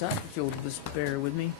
laptop, if you'll just bear with me.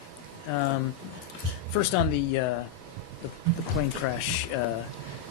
First on the plane crash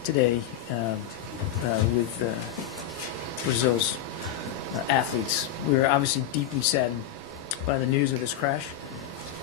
today with Brazil's athletes. We were obviously deeply saddened by the news of this crash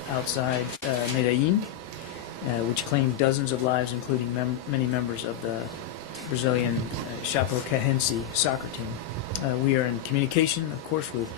outside Medellin, which claimed dozens of lives, including many members of the Brazilian Chapecoense soccer team. We are in communication, of course, with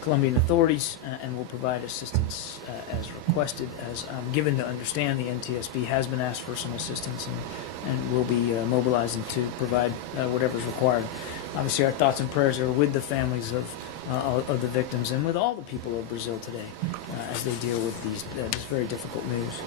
Colombian authorities and will provide assistance as requested. As I'm given to understand, the NTSB has been asked for some assistance and will be mobilizing to provide whatever is required. Obviously, our thoughts and prayers are with the families of the victims and with all the people of Brazil today as they deal with this very difficult news.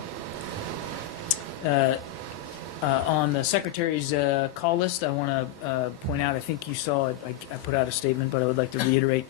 On the Secretary's call list, I want to point out, I think you saw it, I put out a statement, but I would like to reiterate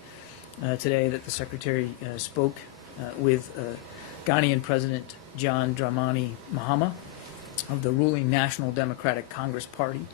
today that the Secretary spoke with Ghanaian President John Dramani Mahama of the ruling National Democratic Congress Party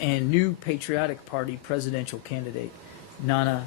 and New Patriotic Party presidential candidate Nana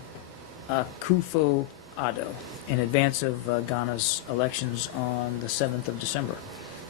Akufo-Addo in advance of Ghana's elections on the 7th of December.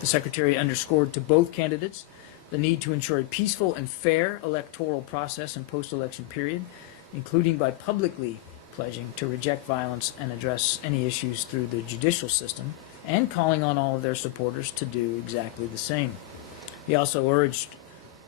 The Secretary underscored to both candidates the need to ensure a peaceful and fair electoral process and post-election period, including by publicly pledging to reject violence and address any issues through the judicial system, and calling on all of their supporters to do exactly the same. He also urged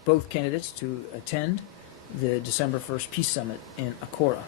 both candidates to attend the December 1st Peace Summit in Accra.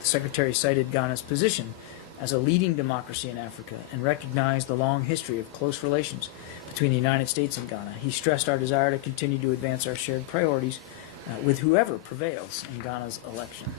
The Secretary cited Ghana's position as a leading democracy in Africa and recognized the long history of close relations between the United States and Ghana. He stressed our desire to continue to advance our shared priorities with whoever prevails in Ghana's election.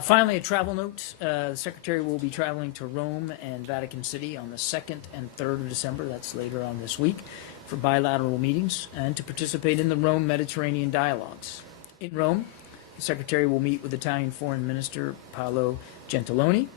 Finally, a travel note. The Secretary will be traveling to Rome and Vatican City on the 2nd and 3rd of December, that's later on this week, for bilateral meetings and to participate in the Rome-Mediterranean dialogues. In Rome, the Secretary will meet with Italian Foreign Minister Paolo Gentiloni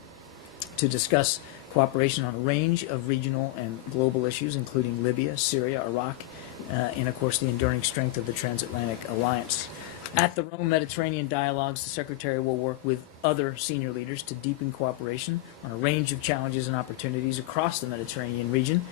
to discuss cooperation on a range of regional and global issues, including Libya, Syria, Iraq, and, of course, the enduring strength of the transatlantic alliance. At the Rome-Mediterranean dialogues, the Secretary will work with other senior leaders to deepen cooperation on a range of challenges and opportunities across the Mediterranean region,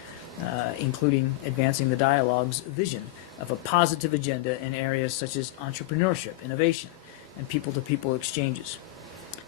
including advancing the dialogue's vision of a positive agenda in areas such as entrepreneurship, innovation, and people-to-people exchanges.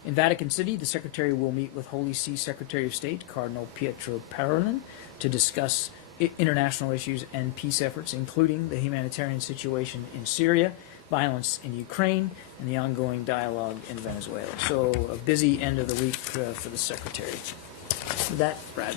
In Vatican City, the Secretary will meet with Holy See Secretary of State Cardinal Pietro Parolin to discuss international issues and peace efforts, including the humanitarian situation in Syria, violence in Ukraine, and the ongoing dialogue in Venezuela. So a busy end of the week for the Secretary. With that, Brad.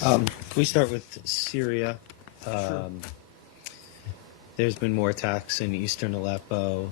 Can we start with Syria? Sure. There's been more attacks in eastern Aleppo,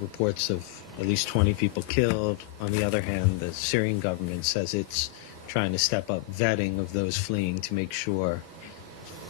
reports of at least 20 people killed. On the other hand, the Syrian government says it's trying to step up vetting of those fleeing to make sure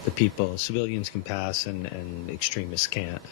the people, civilians can pass and extremists can't.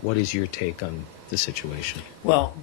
What is your take on the situation? Well,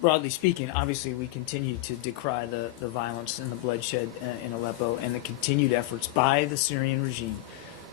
broadly speaking, obviously we continue to decry the violence and the bloodshed in Aleppo and the continued efforts by the Syrian regime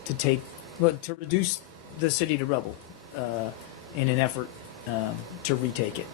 to reduce the city to rubble in an effort to retake it.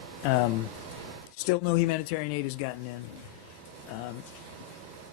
Still no humanitarian aid has gotten in.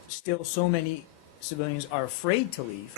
Still so many civilians are afraid to leave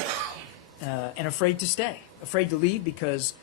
and afraid to stay. Afraid to leave because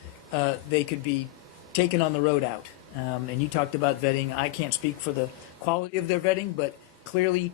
they could be taken on the road out. And you talked about vetting. I can't speak for the quality of their vetting, but clearly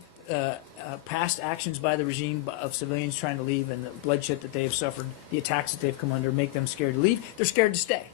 past actions by the regime of civilians trying to leave and the bloodshed that they have suffered, the attacks that they've come under, make them scared to leave. They're scared to stay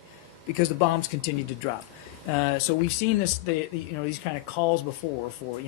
because the bombs continue to drop. So we've seen these kind of calls before for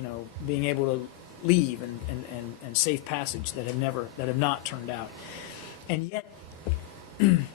being able to leave and safe passage that have not turned out. And yet,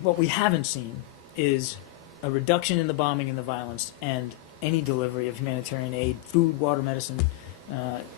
what we haven't seen is a reduction in the bombing and the violence and any delivery of humanitarian aid, food, water, medicine,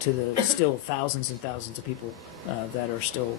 to the still thousands and thousands of people that are still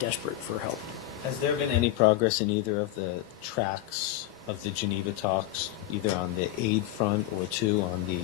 desperate for help. Has there been any progress in either of the tracks of the Geneva talks, either on the aid front or on the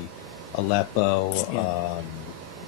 Aleppo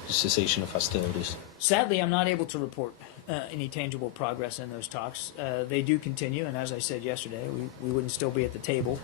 cessation of hostilities? Sadly, I'm not able to report any tangible progress in those talks. They do continue, and as I said yesterday, we wouldn't still be at the table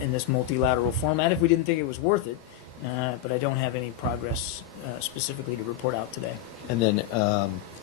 in this multilateral format if we didn't think it was worth it, but I don't have any progress specifically to report out today. And then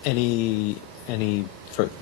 any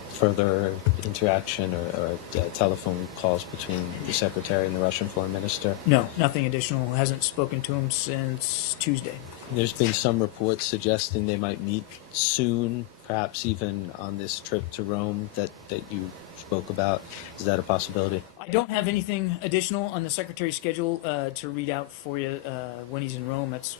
further interaction or telephone calls between the secretary and the Russian foreign minister? No, nothing additional. Hasn't spoken to him since Tuesday. There's been some reports suggesting they might meet soon, perhaps even on this trip to Rome that you spoke about. Is that a possibility? I don't have anything additional on the secretary's schedule to read out for you when he's in Rome. That's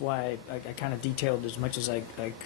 why I kind of detailed as much as I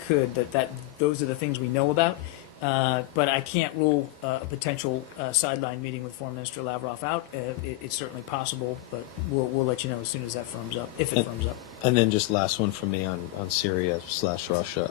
could that those are the things we know about. But I can't rule a potential sideline meeting with Foreign Minister Lavrov out. It's certainly possible, but we'll let you know as soon as that firms up, if it firms up. And then just last one for me on Syria/Russia.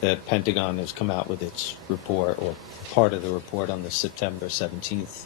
The Pentagon has come out with its report, or part of the report, on the September 17th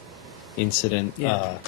incident. Yeah.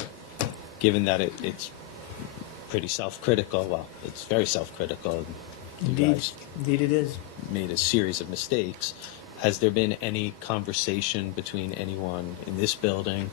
Given that it's pretty self-critical, well, it's very self-critical. You guys Indeed it is. made a series of mistakes. Has there been any conversation between anyone in this building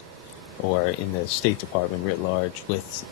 or in the State Department writ large with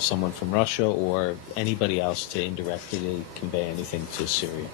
someone from Russia or anybody else to indirectly convey anything to Syria?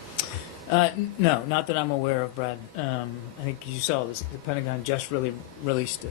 No, not that I'm aware of, Brad. I think you saw this. The Pentagon just really released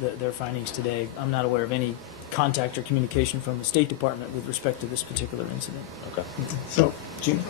their findings today. I'm not aware of any contact or communication from the State Department with respect to this particular incident. Okay. So, Jim?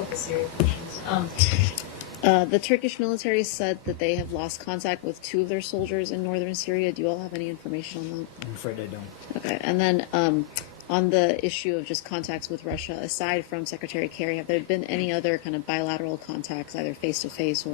The Turkish military said that they have lost contact with 2 of their soldiers in northern Syria. Do you all have any information on that? I'm afraid I don't. Okay. And then on the issue of just contacts with Russia, aside from Secretary Kerry, have there been any other kind of bilateral contacts, either face-to-face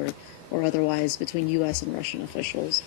or otherwise, between U.S. and Russian officials?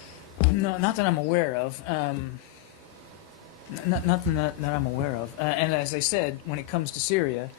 No, not that I'm aware of. Nothing that I'm aware of. And as I said, when it comes to Syria,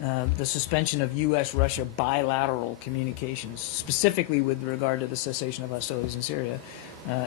the suspension of U.S.-Russia bilateral communications, specifically with regard to the cessation of hostilities in Syria,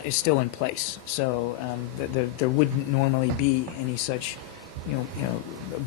is still in place. So there wouldn't normally be any such,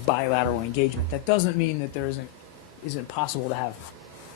bilateral engagement. That doesn't mean that there isn't possible to have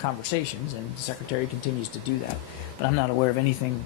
conversations, and the Secretary continues to do that. But I'm not aware of anything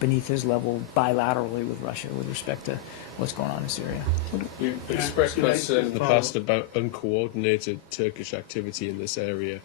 beneath his level bilaterally with Russia with respect to what's going on in Syria. you expressed concern in the past about uncoordinated Turkish activity in this area.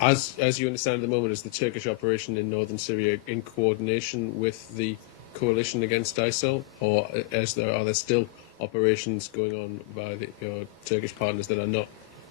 As you understand at the moment, is the Turkish operation in northern Syria in coordination with the coalition against ISIL, or are there still operations going on by your Turkish partners that are not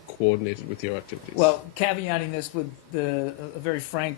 coordinated with your activities? Well, caveating this with a very frank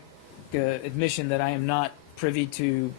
admission that I am not privy to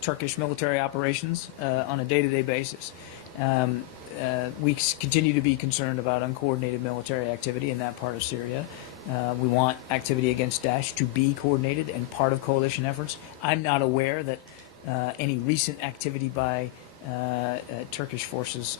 Turkish military operations on a day-to-day basis. We continue to be concerned about uncoordinated military activity in that part of Syria. We want activity against Daesh to be coordinated and part of coalition efforts. I'm not aware that any recent activity by Turkish forces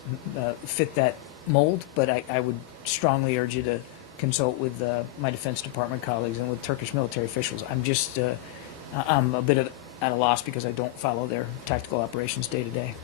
fit that mold, but I would strongly urge you to consult with my Defense Department colleagues and with Turkish military officials. I'm a bit at a loss because I don't follow their tactical operations day to day.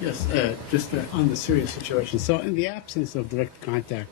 Yes, just on the Syria situation. So, in the absence of direct contact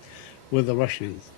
with the Russians,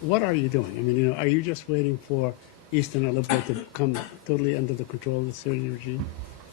what are you doing? I mean, are you just waiting for Eastern Aleppo to come totally under the control of the Syrian regime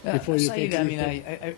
before you take anything?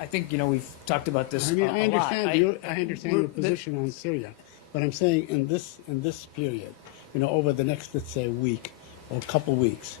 I think we've talked about this. I mean, a lot. I understand your position on Syria, but I'm saying in this period, over the next, let's say, week or couple weeks,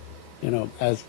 as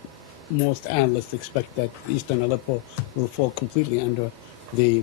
most analysts expect that Eastern Aleppo will fall completely under the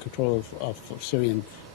control of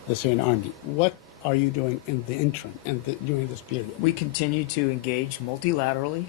the Syrian army. What are you doing in the interim and during this period? We continue to engage multilaterally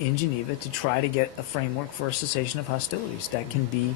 in Geneva to try to get a framework for a cessation of hostilities that can be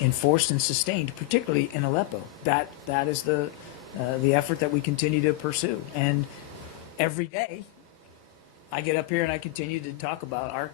enforced and sustained, particularly in Aleppo. That is the effort that we continue to pursue. And every day, I get up here and I continue to talk about our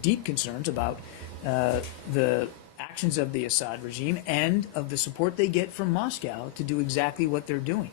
deep concerns about the actions of the Assad regime and of the support they get from Moscow to do exactly what they're doing.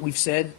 We've said,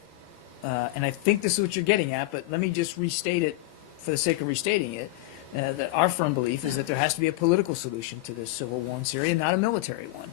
and I think this is what you're getting at, but let me just restate it for the sake of restating it, that our firm belief is that there has to be a political solution to this civil war in Syria, not a military one.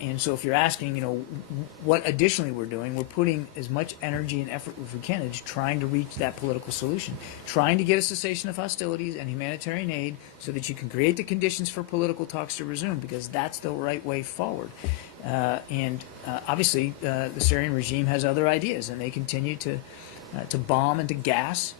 And so if you're asking, what additionally we're doing, we're putting as much energy and effort as we can into trying to reach that political solution, trying to get a cessation of hostilities and humanitarian aid so that you can create the conditions for political talks to resume, because that's the right way forward. Obviously, the Syrian regime has other ideas, and they continue to bomb and to gas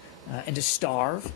and to starve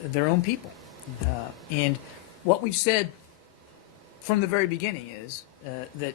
their own people. And what we've said from the very beginning is that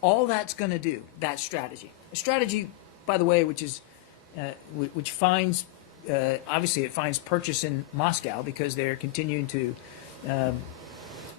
all that's going to do, that strategy, a strategy, by the way, which finds obviously it finds purchase in Moscow because they're continuing to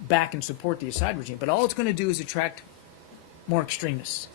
back and support the Assad regime. But all it's going to do is attract more extremists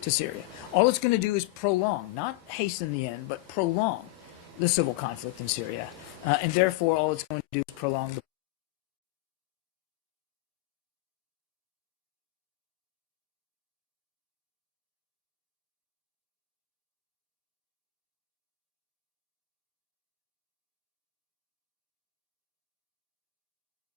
to Syria. All it's going to do is prolong, not hasten the end, but prolong the civil conflict in Syria. And therefore, all it's going to do is prolong the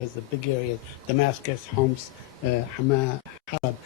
There's a big area, Damascus, Homs, Hama, Halab.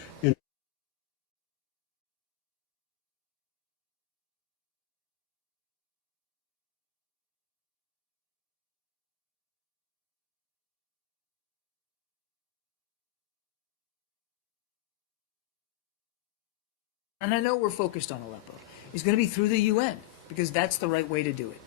and I know we're focused on Aleppo, is going to be through the UN, because that's the right way to do it.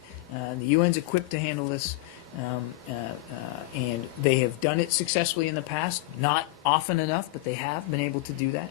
The UN's equipped to handle this, and they have done it successfully in the past. Not often enough, but they have been able to do that.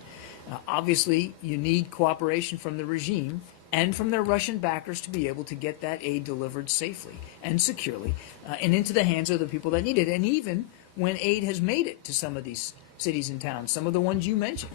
Obviously, you need cooperation from the regime and from their Russian backers to be able to get that aid delivered safely and securely and into the hands of the people that need it. And even when aid has made it to some of these cities and towns, some of the ones you mentioned,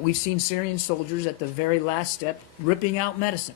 we've seen Syrian soldiers at the very last step ripping out medicine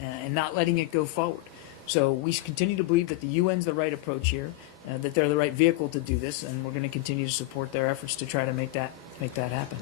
and not letting it go forward. So we continue to believe that the UN's the right approach here, that they're the right vehicle to do this, and we're going to continue to support their efforts to try to make that happen.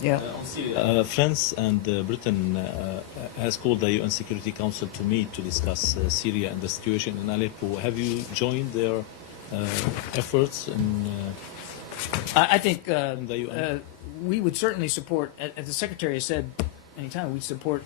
Yeah. On Syria, France and Britain has called the UN Security Council to meet to discuss Syria and the situation in Aleppo. Have you joined their efforts in I think in the UN? we would certainly support, as the Secretary has said anytime, we'd support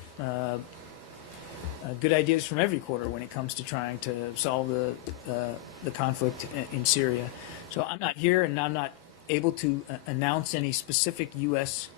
good ideas from every quarter when it comes to trying to solve the conflict in Syria. So I'm not here, and I'm not able to announce any specific U.S.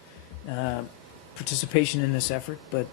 Participation in this effort, but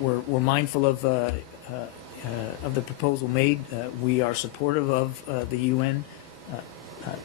we're mindful of the proposal made. We are supportive of the UN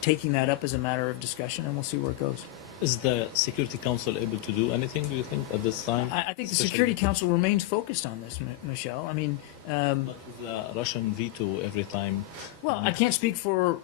taking that up as a matter of discussion, and we'll see where it goes. Is the Security Council able to do anything, do you think, at this time? I think the Security Council remains focused on this, Michelle. I mean, But with the Russian veto every time. well, I can't speak for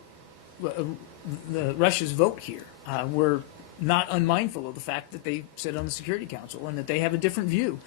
Russia's vote here. We're not unmindful of the fact that they sit on the Security Council and that they have a different view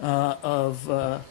of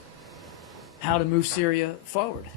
how to move Syria forward.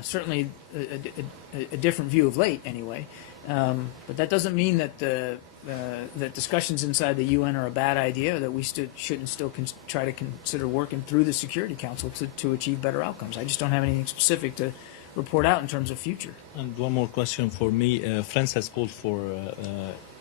Certainly a different view of late, anyway. But that doesn't mean that that discussions inside the UN are a bad idea, or that we shouldn't still try to consider working through the Security Council to achieve better outcomes. I just don't have anything specific to report out in terms of future. And one more question for me. France has called for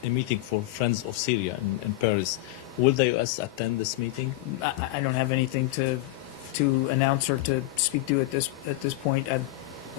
a meeting for Friends of Syria in Paris. Will the U.S. attend this meeting? I don't have anything to announce or to speak to at this point. I've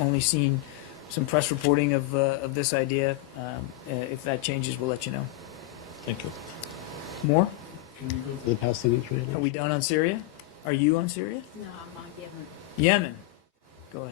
only seen some press reporting of this idea. If that changes, we'll let you know. Thank you. More? The Palestinian Are we done on Syria? Are you on Syria? No, I'm on Yemen. Yemen. Go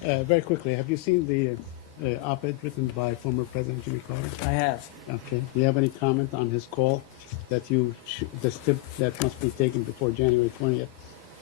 ahead. Very quickly, have you seen the op-ed written by former President Jimmy Carter? I have. Okay. Do you have any comment on his call that the step that must be taken before January 20th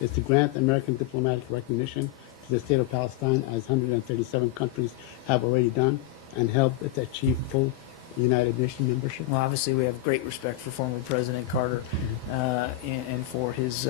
is to grant American diplomatic recognition to the state of Palestine, as 137 countries have already done, and help it achieve full United Nations membership? Well, obviously, we have great respect for former President Carter and for his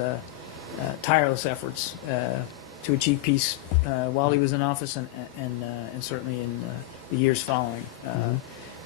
tireless efforts to achieve peace while he was in office and certainly in the years following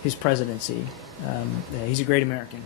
his presidency. He's a great American.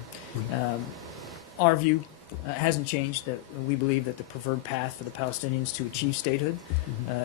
Our view hasn't changed, that we believe that the preferred path for the Palestinians to achieve statehood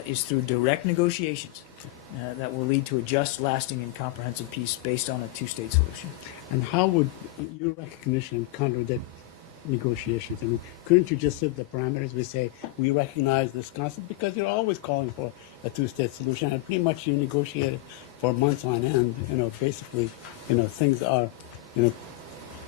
is through direct negotiations that will lead to a just, lasting, and comprehensive peace based on a two-state solution. And how would your recognition contradict negotiations? I mean, couldn't you just set the parameters? We say we recognize this concept because you're always calling for a two-state solution, and pretty much you negotiated for months on end. Basically, things are,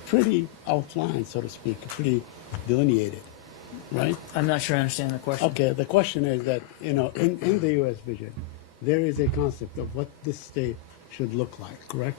pretty outlined, so to speak, pretty delineated, right? I'm not sure I understand the question. Okay, the question is that, in the U.S. vision, there is a concept of what this state should look like, correct?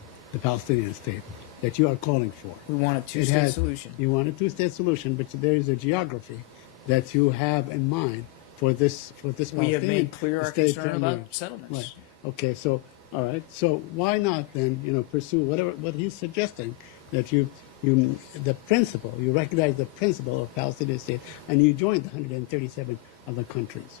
The Palestinian state that you are calling for. We want a two-state solution. You want a two-state solution, but there is a geography that you have in mind for this We Palestinian have made clear our state concern to about emerge. settlements. Right. Okay. So, all right. So why not then, pursue what he's suggesting, that you the principle, you recognize the principle of Palestinian state, and you join the 137 other countries.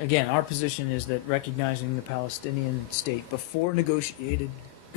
Again, our position is that recognizing the Palestinian state before negotiated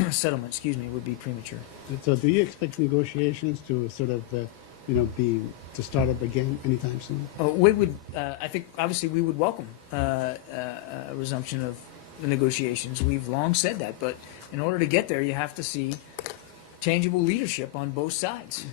settlement, would be premature. So, do you expect negotiations to sort of, to start up again anytime soon? We would, I think, obviously, we would welcome a resumption of the negotiations. We've long said that, but in order to get there, you have to see tangible leadership on both sides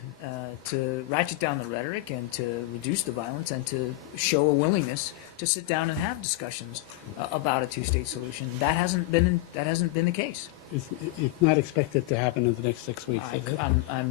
to ratchet down the rhetoric and to reduce the violence and to show a willingness to sit down and have discussions about a two-state solution. That hasn't been the case. It's not expected to happen in the next 6 weeks, is it?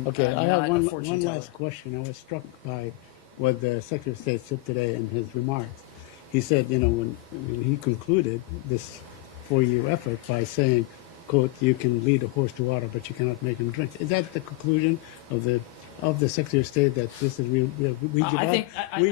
Okay, I have one last question. I was struck by what the Secretary of State said today in his remarks. He said, when he concluded this 4-year effort by saying, quote, you can lead a horse to water, but you cannot make him drink. Is that the conclusion of the Secretary of State, that this is we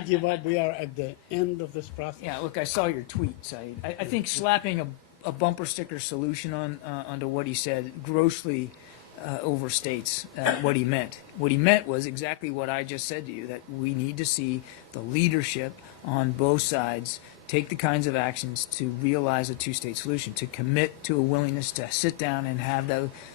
give up, we are at the end of this process? Yeah, look, I saw your tweet, Saeed. I think slapping a bumper sticker solution onto what he said grossly overstates what he meant. What he meant was exactly what I just said to you, that we need to see the leadership on both sides take the kinds of actions to realize a two-state solution, to commit to a willingness to sit down and have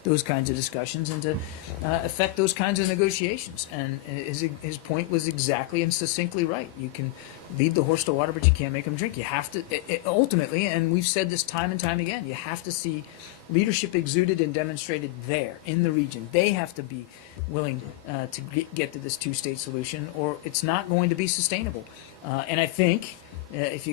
those kinds of discussions and to affect those kinds of negotiations. And his point was exactly and succinctly right. You can lead the horse to water, but you can't make him drink. You have to, ultimately, and we've said this time and time again, you have to see leadership exuded and demonstrated there, in the region. They have to be willing to get to this two-state solution, or it's not going to be sustainable. And I think if you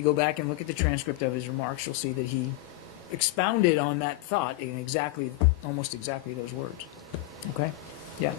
go back and look at the transcript of his remarks, you'll see that he expounded on that thought in almost exactly those words. Okay? Yeah.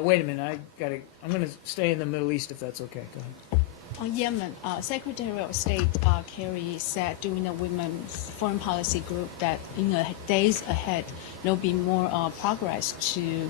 Wait a minute. I'm going to stay in the Middle East if that's okay. Go ahead. On Yemen, Secretary of State Kerry said during the Women's Foreign Policy Group that in the days ahead, there'll be more progress to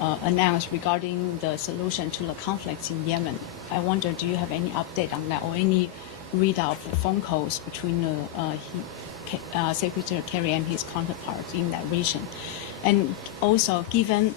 announce regarding the solution to the conflicts in Yemen. I wonder, do you have any update on that, or any readout of phone calls between Secretary Kerry and his counterpart in that region? And also, given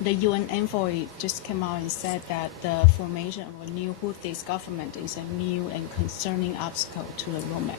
the UN envoy just came out and said that the formation of a new Houthi government is a new and concerning obstacle to the roadmap.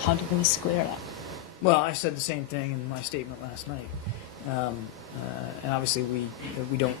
How do we square that? Well, I said the same thing in my statement last night. And obviously we don't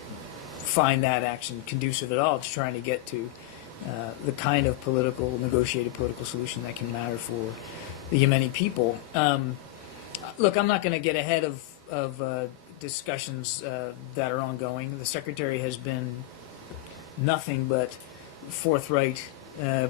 find that action conducive at all to trying to get to the kind of negotiated political solution that can matter for the Yemeni people. Look, I'm not going to get ahead of discussions that are ongoing. The Secretary has been nothing but forthright,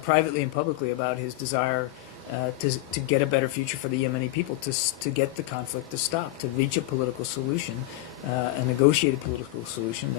privately and publicly, about his desire to get a better future for the Yemeni people, to get the conflict to stop, to reach a political solution, a negotiated political solution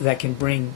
that can bring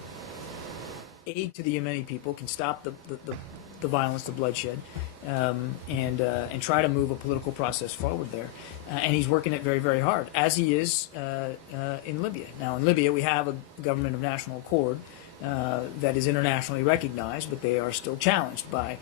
aid to the Yemeni people, can stop the violence, the bloodshed, and try to move a political process forward there. And he's working it very, very hard, as he is in Libya. Now, in Libya, we have a government of national accord that is internationally recognized, but they are still challenged by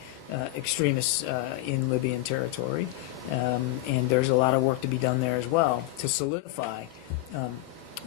extremists in Libyan territory. And there's a lot of work to be done there as well to solidify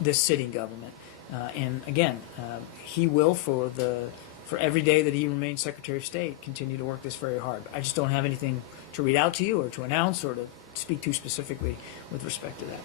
this sitting government. And again, he will, for every day that he remains Secretary of State, continue to work this very hard. I just don't have anything to read out to you or to announce or to speak to specifically with respect to that.